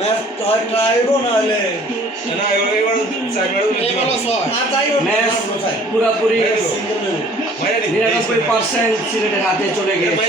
Match tribo না হলে না এবার ম্যাচ পুরোপুরি 99% সিলেটের হাতে চলে গেছে।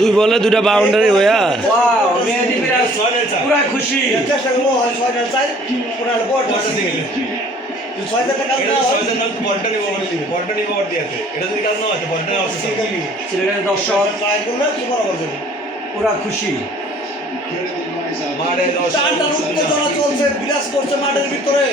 দুই বলে দুটা বাউন্ডারি হইয়া ওয়াও মেহেদী মিরাজ পুরা খুশি। চেষ্টা করবো হয় 6 চাই পুরো বড় সিলেটের দর্শক ট্রাই করলে কি বরাবর যাবে পুরা খুশি। চারটা উত্তেজনা চলছে বিরাজ করছে মাঠের ভিতরে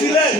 ছিলেন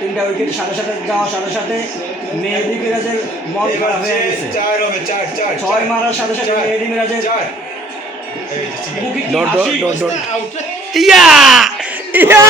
তিনটা উইকেট সাথে সাথে যাওয়ার সাথে সাথে মেহেদী মিরাজের মন খারাপ হয়ে গেছে। 6 মারার সাথে সাথে মেহেদী মিরাজের মুখে কি হাসি। ইয়া ইয়া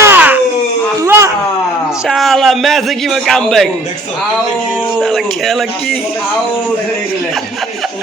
শালা ম্যাচে কি কামব্যাক শালা খেলা কি আউট হয়ে গেলেন।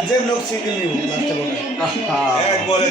যে লোক সিঙ্গেল নিউ লাস্টে বলে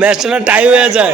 ম্যাচটা না টাই হয়ে যায়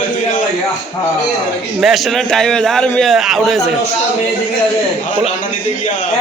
ম্যাচটা না টাই হয়ে যায় আর আউট হয়েছে মেহেদী মিরাজের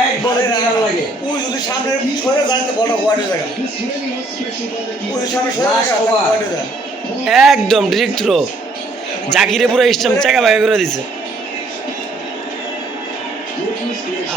এক বলে 2 রান লাগে। ওই যদি সামনে সরে যায় তো বড় ওয়ার্ডে জায়গা ওই সামনে সরে যায় ওয়ার্ডে যায় একদম ডিরেক্ট থ্রো জাকিরে পুরো স্টাম্প চাকা বাঁকা করে দিছে।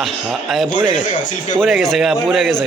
আহা পড়ে গেছে পড়ে গেছে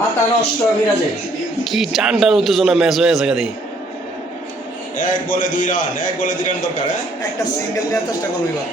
মাথা নষ্ট মিরাজের। কি টান টান উত্তেজনা ম্যাচ হয়ে গেছে দেখি। এক বলে 2 রান দরকার। একটা সিঙ্গেল নেওয়ার চেষ্টা করবো এবার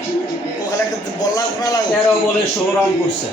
ওখানে একটা বল লাগবে না লাগবে 13 বলে 16 রান করছে।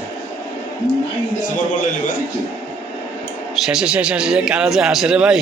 সুপার বল লইলি ভাই শেষে যে কারা যে হাসে রে ভাই।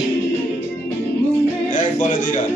এক বলে 2 রান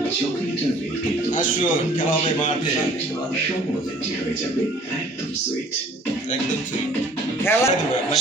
আসুন খেলা হবে মাঠে একদম সুইট খেলা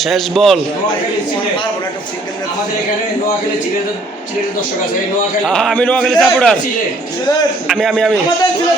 শেষ বল নোয়াখালী সিলেট মারবো না একটা সিঙ্গেল নেওয়ার আমাদের এখানে নোয়াখালী সিলেটের দর্শক আছে। এই নোয়াখালী হ্যাঁ আমি নোয়াখালী সাপোর্টার সিলেট আমি আমাদের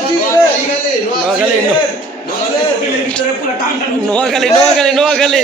সিলেট নোয়াখালী ভিতরে পুরো টান টান নোয়াখালী নোয়াখালী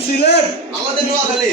সিলেট আমাদের নোয়াখালী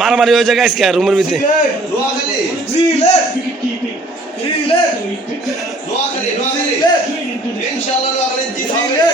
মারামারি হয়ে যায় আজকে রুমের ভিতরে। নোয়াখালী সিলেট ইনশাআল্লাহ নোয়াখালী জিতবে।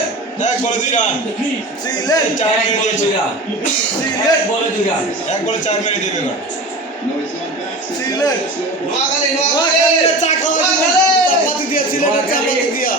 এক বলে 2 রান সিলেট এক বলে 2 রান এক বলে 2 রান এক বলে 4 মেরে দেবে না সিলেট নোয়াখালী চাপাতি দিয়া সিলেটের চাপাতি দিয়া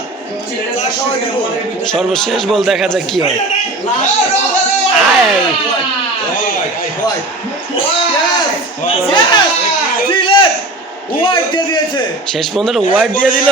সর্বশেষ বল দেখা যাক কি হয়। সিলেট ওয়াইড দিয়ে দিয়েছে শেষ পর্যন্ত ওয়াইড দিয়ে দিল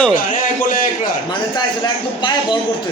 এক বলে 1 রান মানে চাইছিল একদম পায়ে বল করতে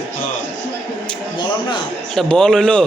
বললাম না এটা বল হইলো।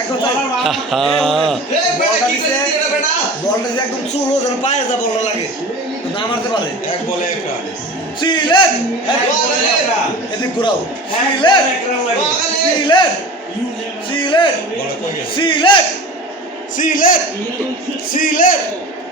একদম বলটা যে একদম চুল যেন পায়ে যা বলটা লাগে না মারতে পারে এক বলে 1 রান সিলেট এদিক ঘুরাও সিলেট সিলেট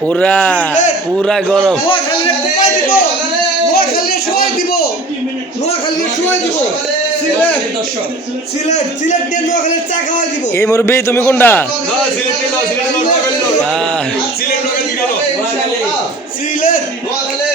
পুরা গরম। নোয়াখালী শোয়াই দিব সিলেট দিয়ে নোয়াখালীর চা খাওয়াই দিব। এই মুরব্বি তুমি কোনটা?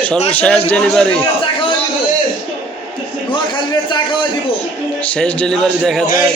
সর্বশেষ ডেলিভারি নোয়াখালীর চা খাওয়াই দিব। শেষ ডেলিভারি দেখা যায়।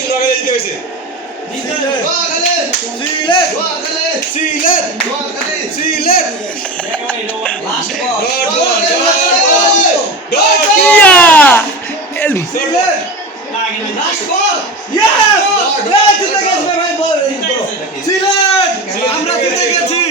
সিলেট আমরা জিতে গেছি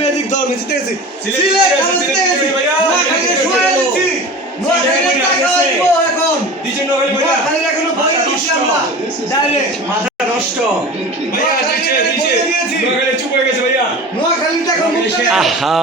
মেজিক দল জিতে গেছি সিলেট আমরা জিতে গেছি নোয়াখালী শুয়ে গেছি নোয়াখালী টাকা দিব এখন নোয়াখালী এখনো ভয় দিচ্ছি আমরা ডাইরেক্ট মাথা নষ্ট ভাইয়া নোয়াখালী চুপ হয়ে গেছে ভাইয়া নোয়াখালী টাকা মুখটা আহা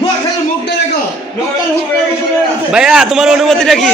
নোয়াখালীর মুখটা দেখো মুখটার হুক করে গেছে ভাইয়া তোমার অনুমতিটা কি?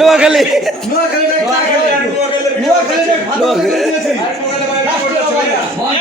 নোয়াখালী